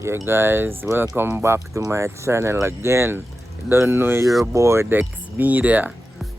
Yeah guys, welcome back to my channel again. You don't know your boy Dex Media.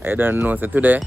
I don't know. So today,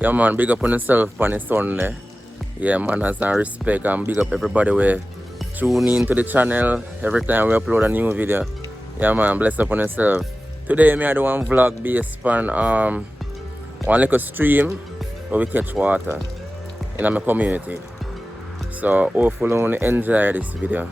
yeah man, big up on yourself on the Sunday. Yeah man, has some respect and big up everybody we tune in to the channel every time we upload a new video. Yeah man, bless up on yourself. Today me I do one vlog based on one little stream where we catch water in my community. So hopefully you enjoy this video.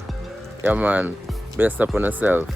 Yeah man, best up on yourself.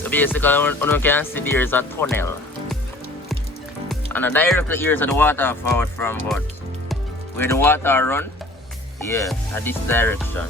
So basically you can see there is a tunnel. And directly here is the water forward from but where the water run, yeah, at this direction.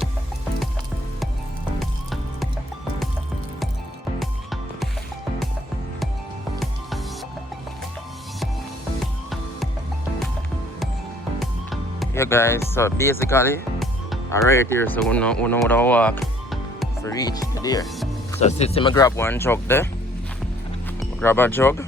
Yeah guys, so basically right here so we know the walk to reach there. So see me grab one jug there. Grab a jug.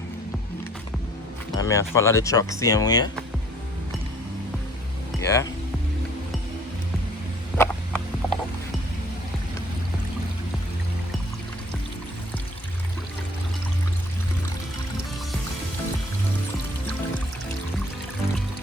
And I follow the truck same way. Yeah.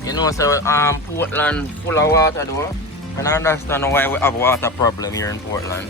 You know, so Portland full of water though. And I understand why we have water problem here in Portland.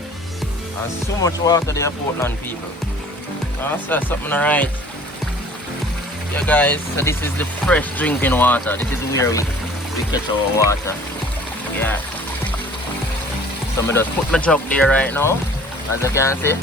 And so much water there, Portland people. So something alright. Yeah guys, so this is the fresh drinking water. This is where we catch our water. Yeah. So I just put my jug there right now, as you can see.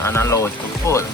And allow it to full.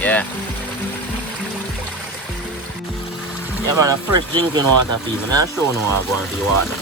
Yeah. Yeah man, a fresh drinking water people. I'll show you how I'm going to the water.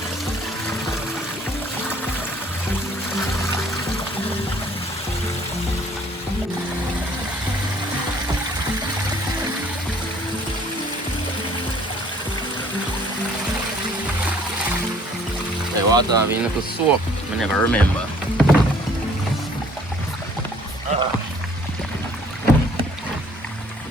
The water having a little soap, I never remember.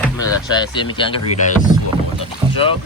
I'm going to try to see if I can get rid of the soap out of the jug.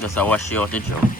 Just wash out the jug.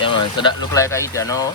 Yeah man, so that look like a heater now.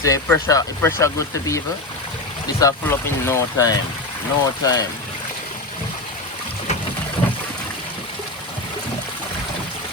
So pressure good to people. This will full up in no time. No time.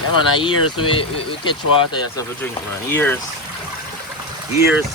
Yeah man, years we catch water yourself to drink man. Years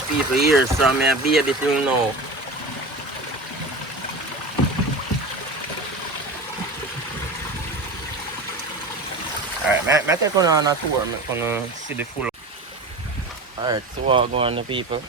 people, years from me a baby till now. Alright, I take on a tour, I'm gonna see the full. Alright, so what going on the people?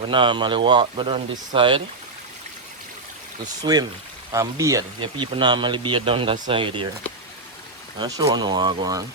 We normally walk go down this side to swim and bathe. The people normally bathe down that side here. I'll show you what going on.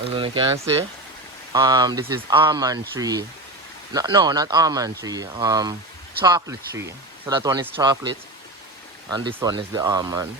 As you can see, this is almond tree. No, not almond tree. Chocolate tree. So that one is chocolate, and this one is the almond.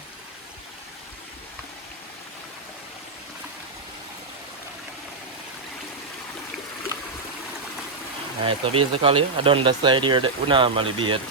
Alright, so basically, I done the side here that we normally bathe.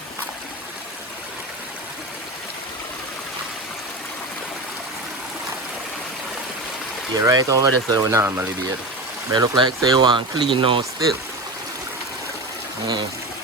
Yeah, right over there, so we normally bathe. They look like say you want clean now still.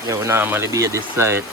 Yeah, we normally bathe this side.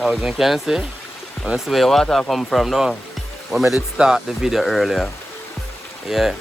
As you can see, and this where water come from now. When we did start the video earlier. Yeah.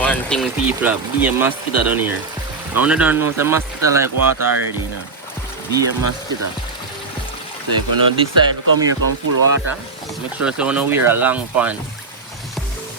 One thing people have, be a mosquito down here. I only don't know some mosquito like water already, you know. Be a mosquito. So if you don't decide to come here from full water, make sure so you don't wear a long pants.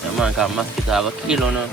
Yeah man, cause mosquito have a kill on you.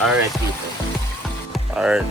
Alright people. Alright.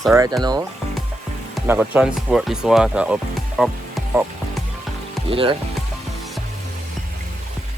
So right now, I'm going to transport this water up. You there?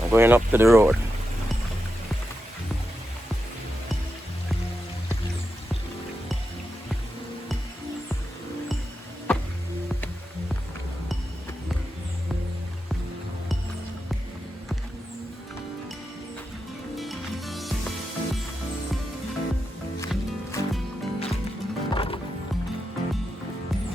I'm going up to the road.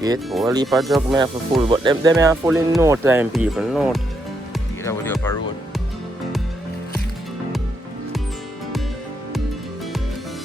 Wait, whole heap of jug may have to full, but them may have full in no time, people. No. Get over the upper road.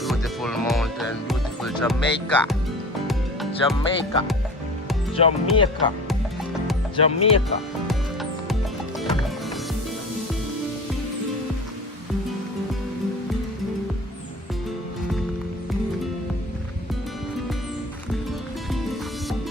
Beautiful mountain, beautiful Jamaica. Jamaica. Jamaica. Jamaica.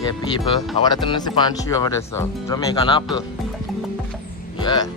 Yeah, people, I want to sip and tree over there, so Jamaican apple. Yeah.